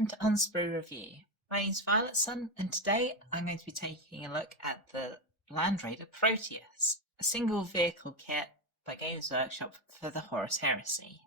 welcome to Unsprue Review. My name's Violet Sun, and today I'm going to be taking a look at the Land Raider Proteus, a single vehicle kit by Games Workshop for the Horus Heresy.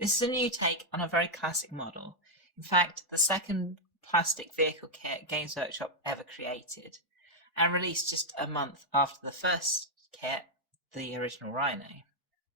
This is a new take on a very classic model. In fact, the second plastic vehicle kit Games Workshop ever created, and released just a month after the first kit, the original Rhino.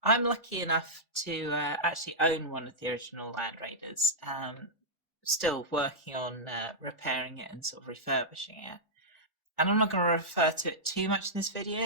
I'm lucky enough to actually own one of the original Land Raiders. Still working on repairing it and sort of refurbishing it. And I'm not going to refer to it too much in this video.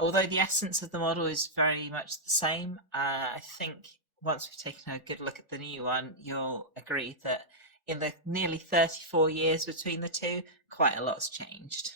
Although the essence of the model is very much the same, I think once we've taken a good look at the new one, you'll agree that in the nearly 34 years between the two, quite a lot's changed.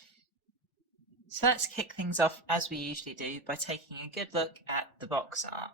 So let's kick things off as we usually do by taking a good look at the box art.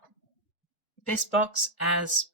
This box, as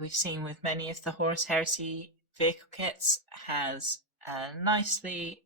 we've seen with many of the Horus Heresy vehicle kits, has a nicely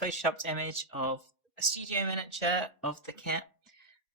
photoshopped image of a studio miniature of the kit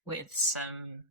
with some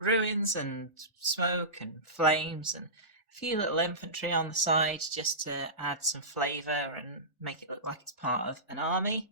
ruins and smoke and flames and a few little infantry on the side just to add some flavour and make it look like it's part of an army.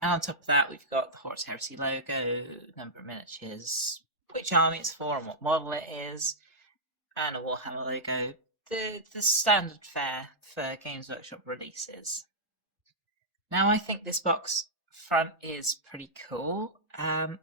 And on top of that, we've got the Horus Heresy logo, number of miniatures, which army it's for and what model it is, and a Warhammer logo, the standard fare for Games Workshop releases. Now I think this box front is pretty cool,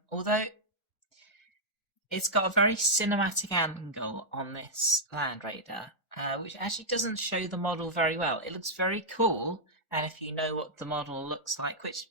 although it's got a very cinematic angle on this Land Raider, which actually doesn't show the model very well. It looks very cool, and if you know what the model looks like, which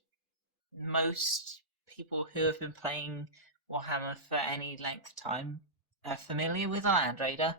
most people who have been playing Warhammer for any length of time are familiar with a Land Raider,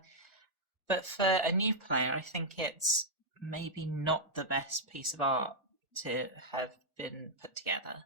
but for a new player I think it's maybe not the best piece of art to have been put together.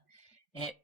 It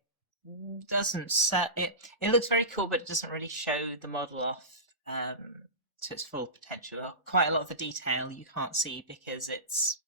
doesn't it looks very cool, but it doesn't really show the model off to its full potential. Quite a lot of the detail you can't see because it's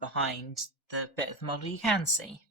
behind the bit of the model you can see.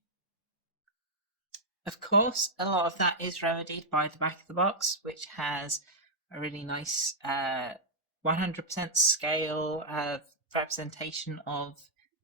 Of course, a lot of that is remedied by the back of the box, which has a really nice 100% scale representation of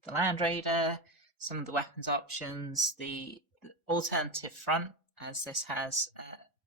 the Land Raider, some of the weapons options, the alternative front, as this has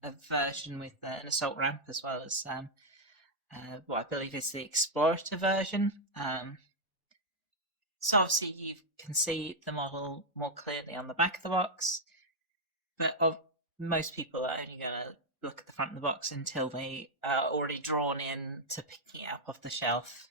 a version with an assault ramp as well as what I believe is the explorator version. So obviously you can see the model more clearly on the back of the box. But most people are only going to look at the front of the box until they are already drawn in to picking it up off the shelf.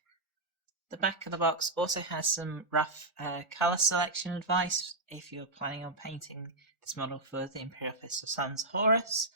The back of the box also has some rough colour selection advice if you're planning on painting this model for the Imperial Fist of Suns Horus,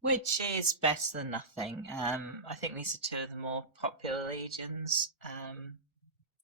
which is better than nothing. I think these are two of the more popular legions.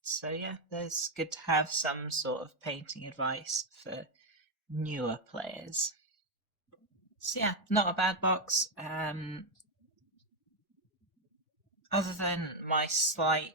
So yeah, it's good to have some sort of painting advice for newer players. So yeah, not a bad box. Other than my slight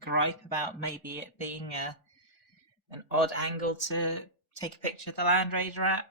gripe about maybe it being an odd angle to take a picture of the Land Raider at.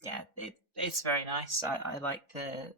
Yeah, it's very nice. I like the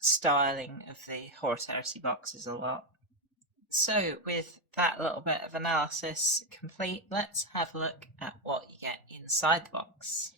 styling of the Horus Heresy boxes a lot. So with that little bit of analysis complete, let's have a look at what you get inside the box.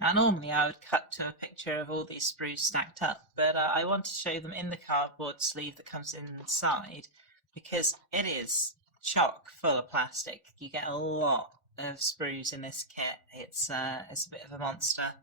Now normally I would cut to a picture of all these sprues stacked up, but I want to show them in the cardboard sleeve that comes inside because it is chock full of plastic. You get a lot of sprues in this kit. It's a bit of a monster.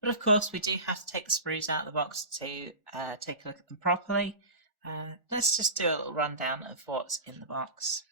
But of course we do have to take the sprues out of the box to take a look at them properly. Let's just do a little rundown of what's in the box.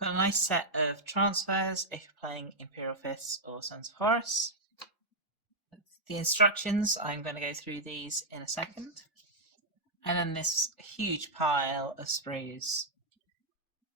Got a nice set of transfers if you're playing Imperial Fists or Sons of Horus. The instructions, I'm going to go through these in a second. And then this huge pile of sprues.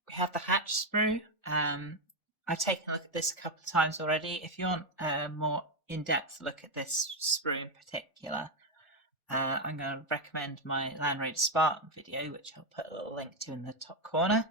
We have the hatch sprue. I've taken a look at this a couple of times already. If you want a more in-depth look at this sprue in particular, I'm going to recommend my Land Raider Spartan video, which I'll put a little link to in the top corner.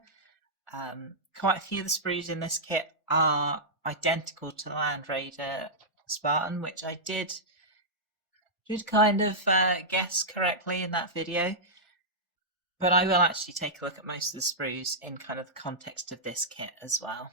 Quite a few of the sprues in this kit are identical to the Land Raider Spartan, which I did did kind of guess correctly in that video, but I will actually take a look at most of the sprues in kind of the context of this kit as well.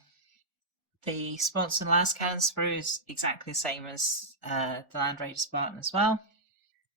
The Sponson last cannon sprue is exactly the same as the Land Raider Spartan as well.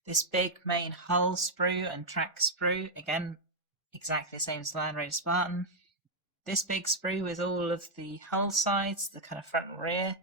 This big main hull sprue and track sprue, again, exactly the same as the Land Raider Spartan. This big sprue with all of the hull sides, the kind of front and rear,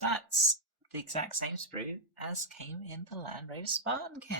that's the exact same sprue as came in the Land Raider Spartan kit.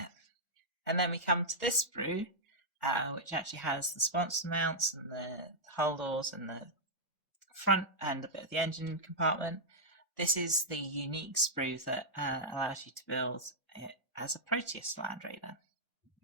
And then we come to this sprue, which actually has the sponsor mounts and the hull doors and the front and a bit of the engine compartment. This is the unique sprue that allows you to build it as a Proteus Land Raider,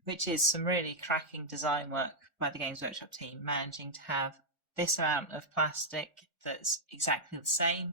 which is some really cracking design work by the Games Workshop team, managing to have this amount of plastic that's exactly the same.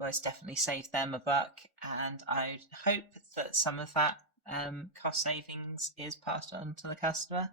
Most definitely saved them a buck, and I hope that some of that cost savings is passed on to the customer.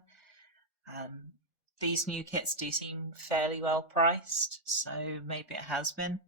These new kits do seem fairly well priced, so maybe it has been.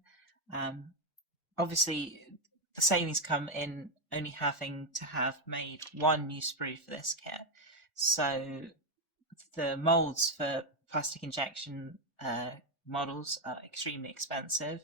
Obviously, the savings come in only having to have made one new sprue for this kit. So the molds for plastic injection models are extremely expensive,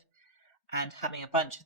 and having a bunch of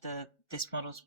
this model's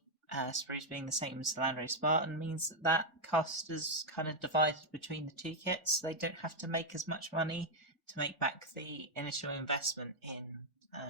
sprues being the same as the Land Raider Spartan means that cost is kind of divided between the two kits. So they don't have to make as much money to make back the initial investment in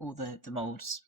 all the molds.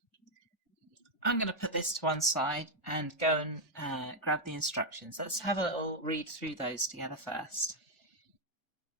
I'm going to put this to one side and go and grab the instructions. Let's have a little read through those together first.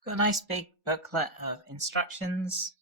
Got a nice big booklet of instructions.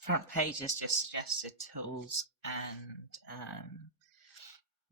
Front page is just suggested tools and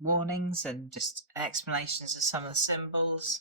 warnings and just explanations of some of the symbols.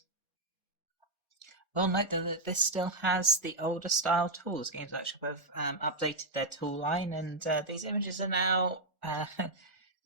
Well, note that this still has the older style tools. Games Workshop have updated their tool line, and these images are now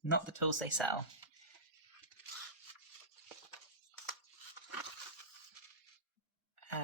not the tools they sell.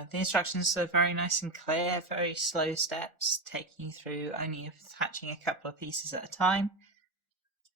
The instructions are very nice and clear, very slow steps, taking you through only attaching a couple of pieces at a time,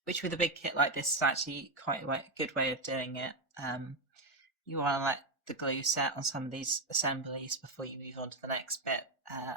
which with a big kit like this is actually quite a good way of doing it. You want to let the glue set on some of these assemblies before you move on to the next bit,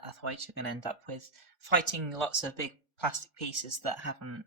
otherwise you're going to end up with fighting lots of big plastic pieces that haven't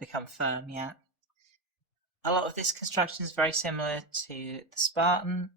become firm yet. A lot of this construction is very similar to the Spartan,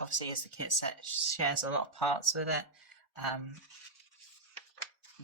obviously as the kit set shares a lot of parts with it,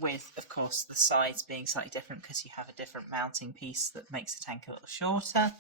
with of course the sides being slightly different because you have a different mounting piece that makes the tank a little shorter.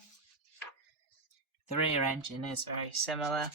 The rear engine is very similar,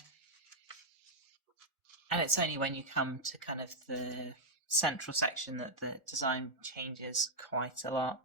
and it's only when you come to kind of the central section that the design changes quite a lot.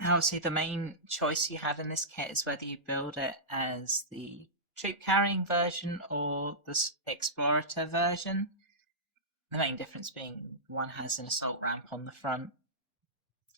Now, obviously, the main choice you have in this kit is whether you build it as the troop carrying version or the explorator version. The main difference being one has an assault ramp on the front.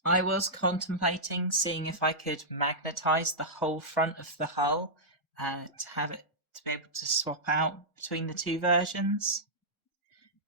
I was contemplating seeing if I could magnetize the whole front of the hull to have it to be able to swap out between the two versions.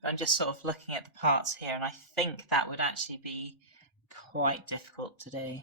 But I'm just sort of looking at the parts here, and I think that would actually be quite difficult to do.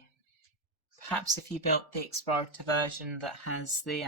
Perhaps if you built the explorator version that has the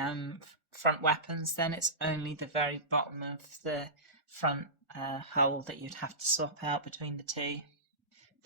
front weapons, then it's only the very bottom of the front hull that you'd have to swap out between the two.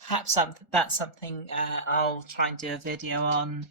Perhaps that's something I'll try and do a video on.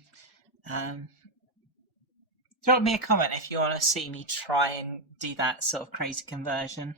Drop me a comment if you want to see me try and do that sort of crazy conversion.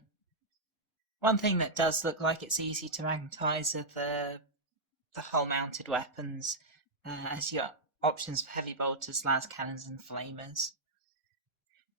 One thing that does look like it's easy to magnetize are the hull mounted weapons, as you got options for heavy bolters, las cannons and flamers.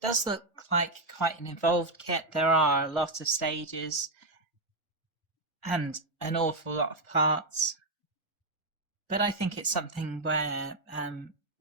It does look like quite an involved kit. There are a lot of stages and an awful lot of parts, but I think it's something where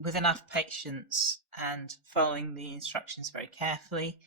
with enough patience and following the instructions very carefully,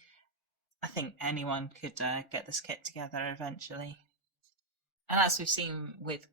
I think anyone could get this kit together eventually. And as we've seen with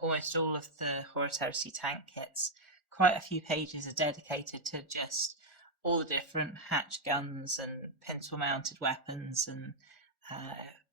almost all of the Horus Heresy tank kits, quite a few pages are dedicated to just all the different hatch guns and pintle mounted weapons and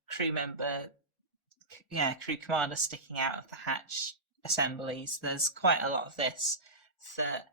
crew commander sticking out of the hatch assemblies. There's quite a lot of this that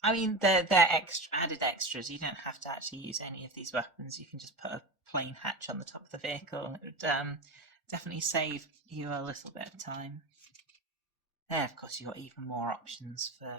I mean, they're added extras. You don't have to actually use any of these weapons. You can just put a plain hatch on the top of the vehicle, and it would definitely save you a little bit of time. There, of course, you've got even more options for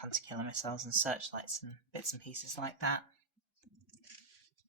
hunter-killer missiles and searchlights and bits and pieces like that.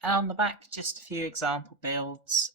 And on the back, just a few example builds.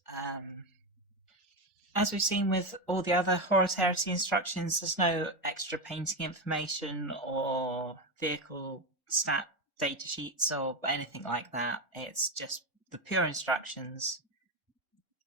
As we've seen with all the other Horus Heresy instructions, there's no extra painting information or vehicle stat data sheets or anything like that. It's just the pure instructions.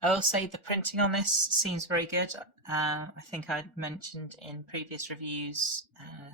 I will say the printing on this seems very good. I think I'd mentioned in previous reviews,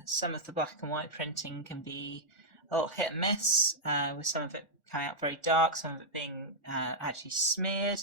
some of the black and white printing can be a little hit and miss, with some of it coming out very dark, some of it being actually smeared,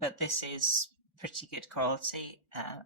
but this is pretty good quality,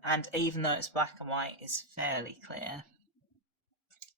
and even though it's black and white, it's fairly clear.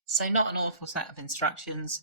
So not an awful set of instructions.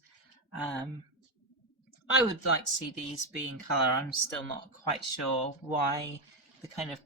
I would like to see these be in colour. I'm still not quite sure why the kind of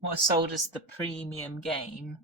what is sold as the premium game,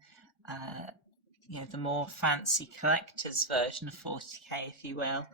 the more fancy collector's version of 40k, if you will,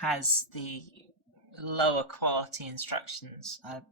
has the lower quality instructions. It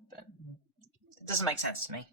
doesn't make sense to me.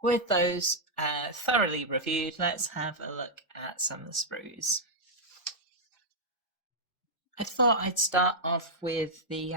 With those thoroughly reviewed, let's have a look at some of the sprues. I thought I'd start off with the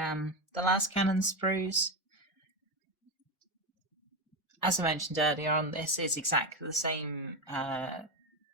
last canon sprues. As I mentioned earlier on, this is exactly the same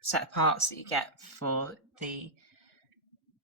set of parts that you get for the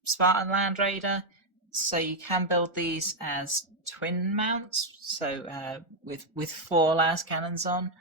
Spartan Land Raider. So you can build these as twin mounts, so with 4 las cannons on,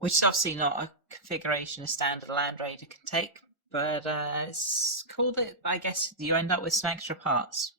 which is obviously not a configuration a standard Land Raider can take, but it's cool that I guess you end up with some extra parts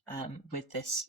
with this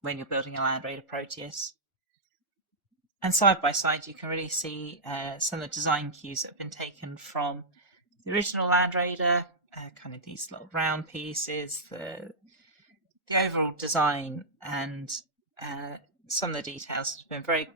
when you're building a Land Raider Proteus. And side by side, you can really see some of the design cues that have been taken from the original Land Raider, kind of these little round pieces, the overall design, and some of the details have been very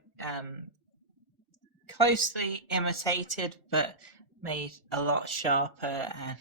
closely imitated, but made a lot sharper, and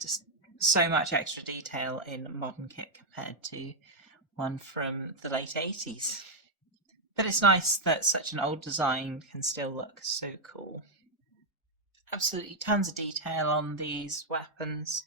just so much extra detail in modern kit compared to one from the late 80s. But it's nice that such an old design can still look so cool. Absolutely tons of detail on these weapons.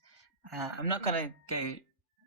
I'm not going to go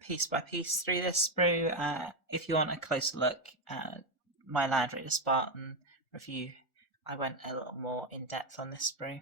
piece by piece through this sprue. If you want a closer look at my Land Raider Spartan review, I went a little more in depth on this sprue.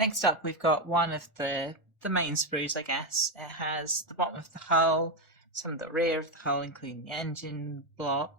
Next up, we've got one of the main sprues, I guess. It has the bottom of the hull, some of the rear of the hull, including the engine block,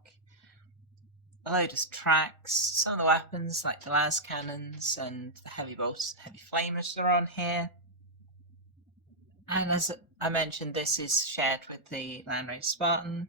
a load of tracks, some of the weapons like the las cannons and the heavy bolters and heavy flamers are on here. And as I mentioned, this is shared with the Land Raider Spartan.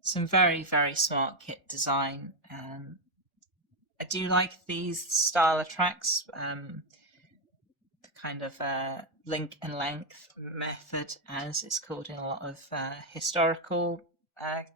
Some very, very smart kit design. I do like these style of tracks, the kind of link and length method, as it's called in a lot of historical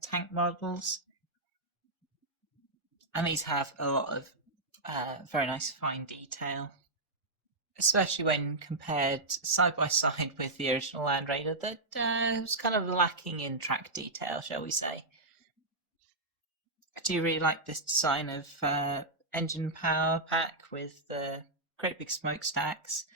tank models. And these have a lot of very nice fine detail, especially when compared side by side with the original Land Raider that was kind of lacking in track detail, shall we say. I do really like this design of engine power pack with the great big smokestacks.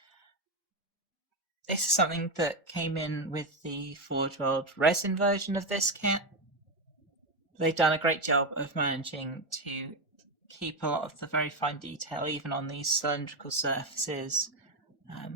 This is something that came in with the Forge World resin version of this kit. They've done a great job of managing to keep a lot of the very fine detail even on these cylindrical surfaces,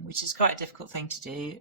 which is quite a difficult thing to do,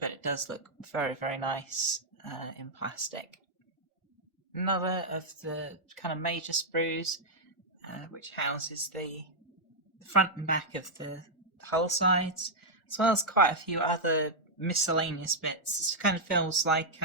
but it does look very, very nice in plastic. Another of the kind of major sprues, which houses the front and back of the hull sides, as well as quite a few other miscellaneous bits. It kind of feels like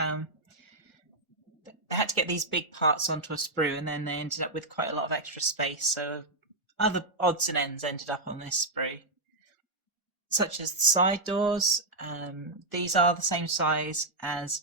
they had to get these big parts onto a sprue, and then they ended up with quite a lot of extra space, so other odds and ends ended up on this sprue, such as the side doors. These are the same size as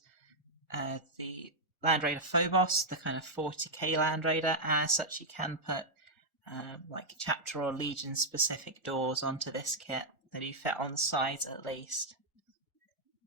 the Land Raider Phobos, the kind of 40k Land Raider, and as such you can put like chapter or legion specific doors onto this kit that you fit on the sides at least.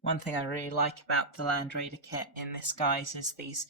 One thing I really like about the Land Raider kit in this guise is these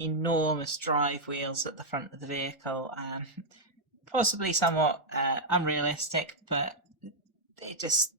enormous drive wheels at the front of the vehicle. Possibly somewhat unrealistic, but it just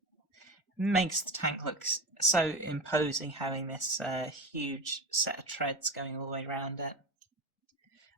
makes the tank look so imposing, having this huge set of treads going all the way around it.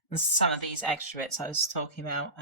And some of these extra bits I was talking about,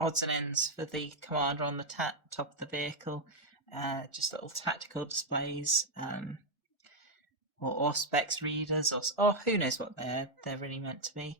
odds and ends for the commander on the top of the vehicle, just little tactical displays, or specs readers, or who knows what they're really meant to be.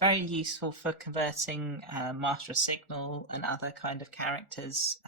Very useful for converting Master of Signal and other kind of characters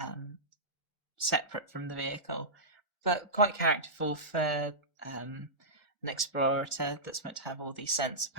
separate from the vehicle, but quite characterful for an explorator that's meant to have all these sensor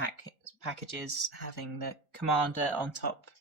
packages. Having the commander on top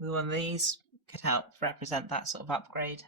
with one of these could help represent that sort of upgrade.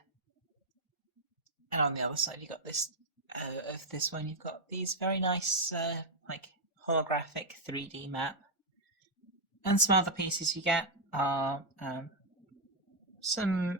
And on the other side, you've got this of this one, you've got these very nice like holographic 3D map, and some other pieces you get are some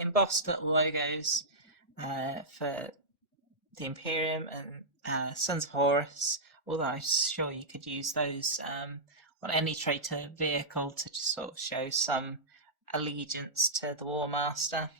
embossed little logos for the Imperium and Sons of Horus, although I'm sure you could use those on any traitor vehicle to just sort of show some allegiance to the War Master.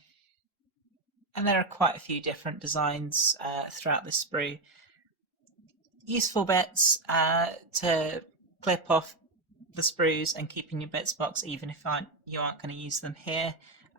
And there are quite a few different designs throughout this sprue. Useful bits to clip off the sprues and keep in your bits box, even if you aren't going to use them here.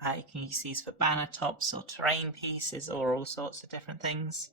You can use these for banner tops or terrain pieces or all sorts of different things.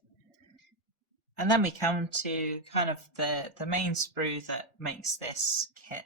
And then we come to kind of the main sprue that makes this kit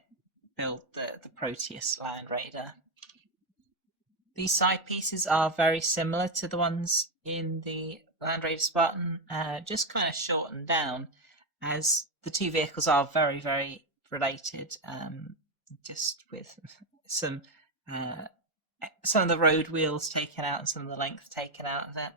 build the Proteus Land Raider. These side pieces are very similar to the ones in the Land Raider Spartan, just kind of shortened down, as the two vehicles are very, very related, just with some of the road wheels taken out and some of the length taken out of it.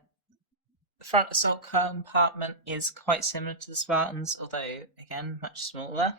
The front assault compartment is quite similar to the Spartans, although again much smaller.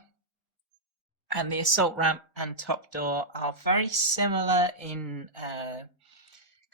And the assault ramp and top door are very similar in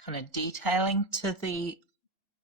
kind of detailing to the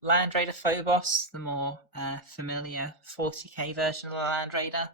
Land Raider Phobos, the more familiar 40k version of the Land Raider.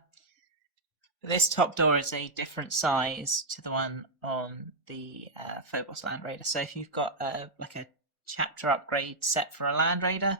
But this top door is a different size to the one on the Phobos Land Raider. So if you've got like a chapter upgrade set for a Land Raider,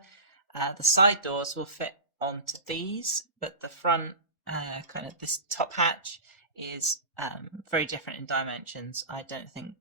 the side doors will fit onto these, but the front kind of this top hatch is very different in dimensions. I don't think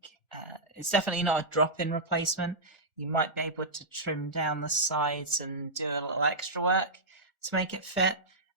it's definitely not a drop-in replacement. You might be able to trim down the sides and do a little extra work to make it fit.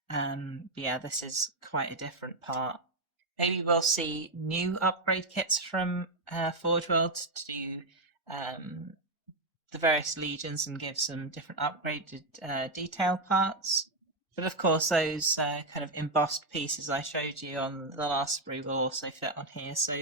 But yeah, this is quite a different part. Maybe we'll see new upgrade kits from Forge World to do the various legions and give some different upgraded detail parts. But of course, those kind of embossed pieces I showed you on the last sprue will also fit on here. So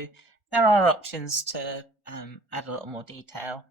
there are options to add a little more detail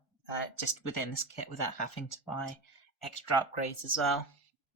just within this kit without having to buy extra upgrades as well.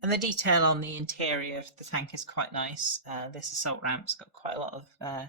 And the detail on the interior of the tank is quite nice. This assault ramp's got quite a lot of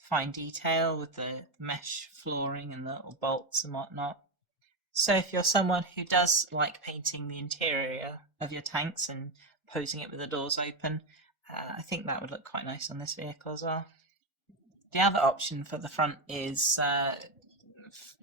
fine detail with the mesh flooring and the little bolts and whatnot. So if you're someone who does like painting the interior of your tanks and posing it with the doors open, I think that would look quite nice on this vehicle as well. The other option for the front is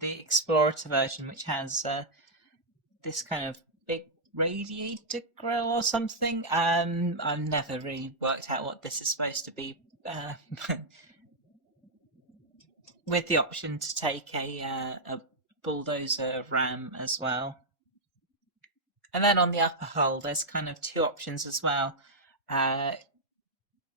the Explorator version, which has this kind of big radiator grill or something. I've never really worked out what this is supposed to be, with the option to take a bulldozer ram as well. And then on the upper hull, there's kind of two options as well.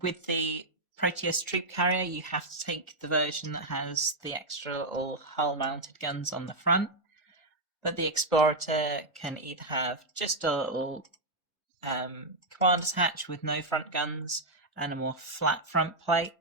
With the Proteus troop carrier, you have to take the version that has the extra little hull-mounted guns on the front. But the Explorator can either have just a little commander's hatch with no front guns and a more flat front plate,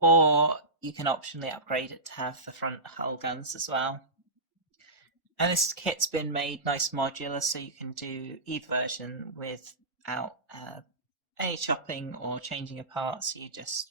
or you can optionally upgrade it to have the front hull guns as well. And this kit's been made nice modular, so you can do either version with out any chopping or changing of parts. You just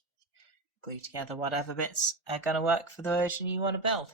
glue together whatever bits are going to work for the version you want to build.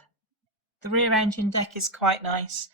The rear engine deck is quite nice.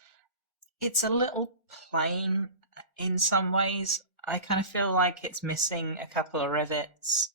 It's a little plain in some ways. I kind of feel like it's missing a couple of rivets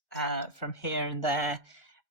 from here and there,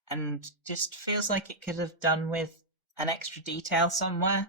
and just feels like it could have done with an extra detail somewhere.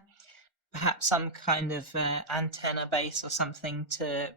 Perhaps some kind of antenna base or something to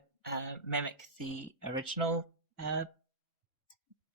mimic the original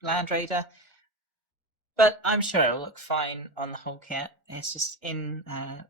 Land Raider. But I'm sure it'll look fine on the whole kit. It's just in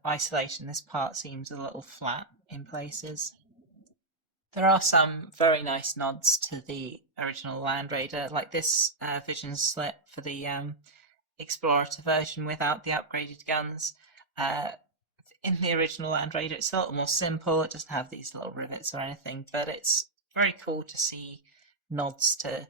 isolation, this part seems a little flat in places. There are some very nice nods to the original Land Raider, like this vision slit for the Explorator version without the upgraded guns. In the original Land Raider, it's a little more simple. It doesn't have these little rivets or anything, but it's very cool to see nods to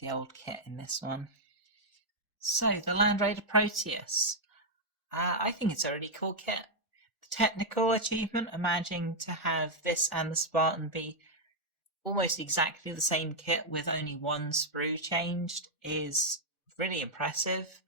the old kit in this one. So, the Land Raider Proteus. I think it's a really cool kit. The technical achievement of managing to have this and the Spartan be almost exactly the same kit with only one sprue changed is really impressive.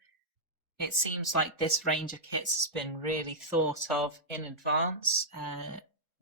It seems like this range of kits has been really thought of in advance,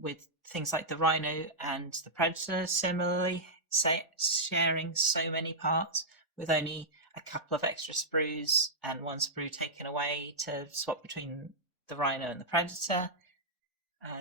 with things like the Rhino and the Predator similarly sharing so many parts with only a couple of extra sprues and one sprue taken away to swap between the Rhino and the Predator.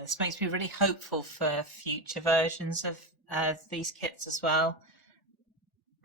This makes me really hopeful for future versions of these kits as well.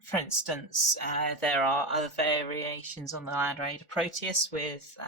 For instance, there are other variations on the Land Raider Proteus with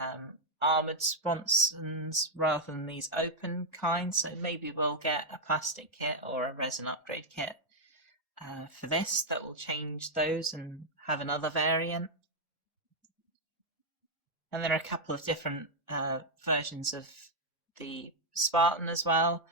armoured sponsons rather than these open kinds, so maybe we'll get a plastic kit or a resin upgrade kit for this that will change those and have another variant. And there are a couple of different versions of the Spartan as well.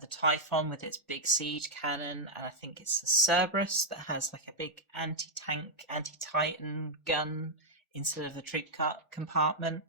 The Typhon with its big siege cannon, and I think it's the Cerberus that has like a big anti-tank, anti-titan gun instead of the troop compartment.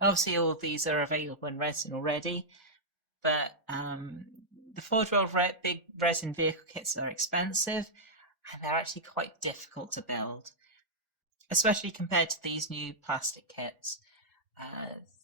And obviously all of these are available in resin already, but the Forge World big resin vehicle kits are expensive, and they're actually quite difficult to build, especially compared to these new plastic kits.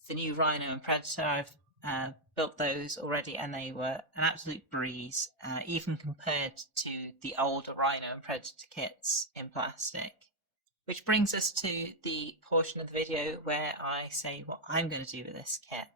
The new Rhino and Predator, I've built those already, and they were an absolute breeze, even compared to the older Rhino and Predator kits in plastic. Which brings us to the portion of the video where I say what I'm going to do with this kit.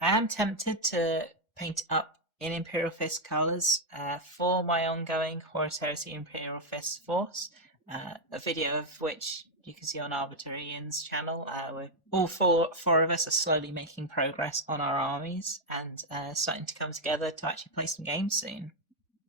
I am tempted to paint it up in Imperial Fist colours for my ongoing Horus Heresy Imperial Fist Force, a video of which you can see on Arbitrarian's channel. We're all four of us are slowly making progress on our armies and starting to come together to actually play some games soon.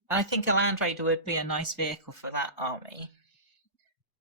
And I think a Land Raider would be a nice vehicle for that army.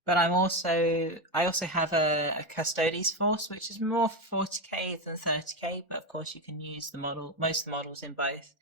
But I also have a Custodes force, which is more for 40k than 30k, but of course you can use most of the models in both.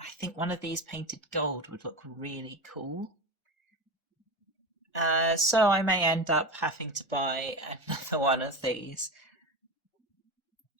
I think one of these painted gold would look really cool. So I may end up having to buy another one of these.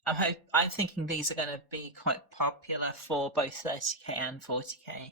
I'm thinking these are going to be quite popular for both 30k and 40k,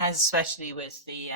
as especially with the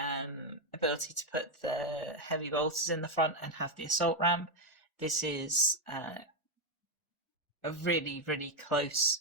ability to put the heavy bolters in the front and have the assault ramp. This is a really, really close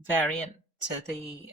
variant to the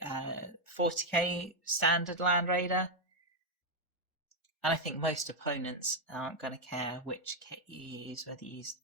40k standard Land Raider. And I think most opponents aren't going to care which kit you use, whether you use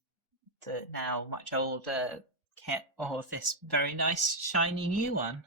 the now much older kit or this very nice shiny new one.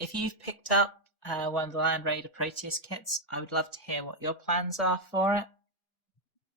If you've picked up one of the Land Raider Proteus kits, I would love to hear what your plans are for it.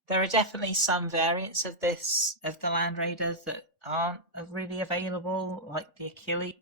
There are definitely some variants of the Land Raider that aren't really available, like the Achille.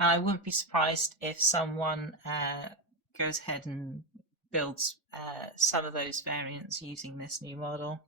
And I wouldn't be surprised if someone goes ahead and builds some of those variants using this new model.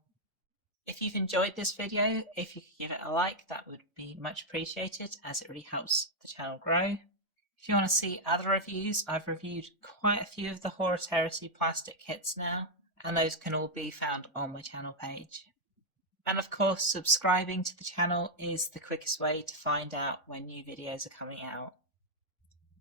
If you've enjoyed this video, if you could give it a like, that would be much appreciated, as it really helps the channel grow. If you want to see other reviews, I've reviewed quite a few of the Horus Heresy plastic kits now, and those can all be found on my channel page. And of course, subscribing to the channel is the quickest way to find out when new videos are coming out.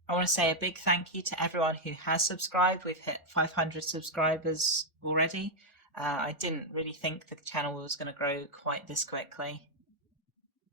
I want to say a big thank you to everyone who has subscribed. We've hit 500 subscribers already. I didn't really think the channel was going to grow quite this quickly.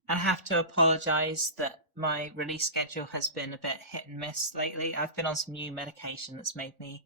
I have to apologise that my release schedule has been a bit hit and miss lately. I've been on some new medication that's made me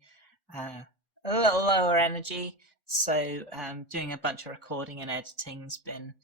a little lower energy, so doing a bunch of recording and editing's been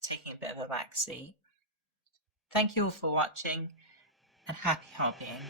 taking a bit of a backseat. Thank you all for watching, and happy hobbying.